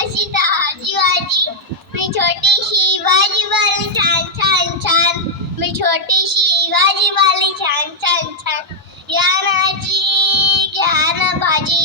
अशी ताजी भाजी, मी छोटीशी भाजीवाली छान छान छान, मी छोटीशी भाजीवाली छान छान छान. या नाची घ्या ना भाजी,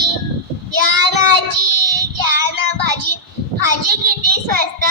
या नाची घ्या ना भाजी, भाजी किती स्वस्त,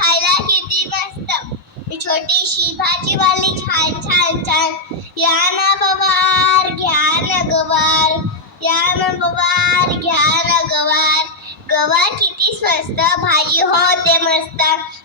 खायला किती मस्त, मी छोटीशी भाजीवाली छान छान छान. या ना गवार घ्या ना गवार, या ना गवार घ्या ना गवार, गवार किती स्वस्त, भाजी होते मस्त,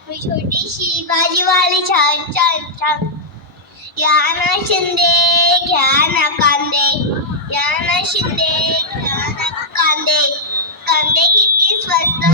मी छोटीशी भाजीवाली छान छान छान. या ना शिंदे घ्या ना कांदे, या ना शिंदे घ्या ना कांदे, कांदे किती स्वस्त,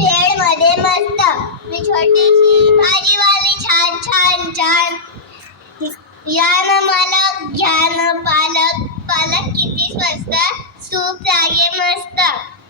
भेळमध्ये मस्त, मी छोटीशी भाजीवाली छान छान छान. या ना मालक घ्या ना पालक, पालक किती स्वस्त, सूप लागे मस्त,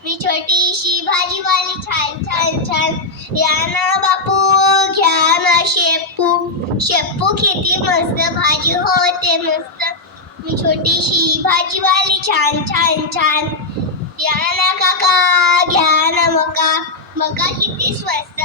मी छोटीशी भाजीवाली छान छान छान. या ना बापू घ्या ना शेपू, शेपू किती मस्त, भाजी होते मस्त, मी छोटीशी भाजीवाली छान छान छान. या ना काका घ्या ना मका, मका किती स्वस्त,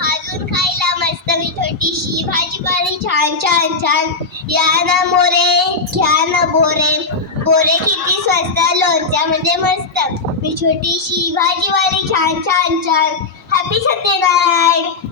भाजून खायला मस्त, मी छोटीशी भाजीवाली छान छान छान. या ना मोरे घ्या ना बोरे, बोरे किती स्वस्त, लोणच्यामध्ये मस्त, मी छोटीशी भाजीवाली छान छान छान. हॅपी सत्यनारायण.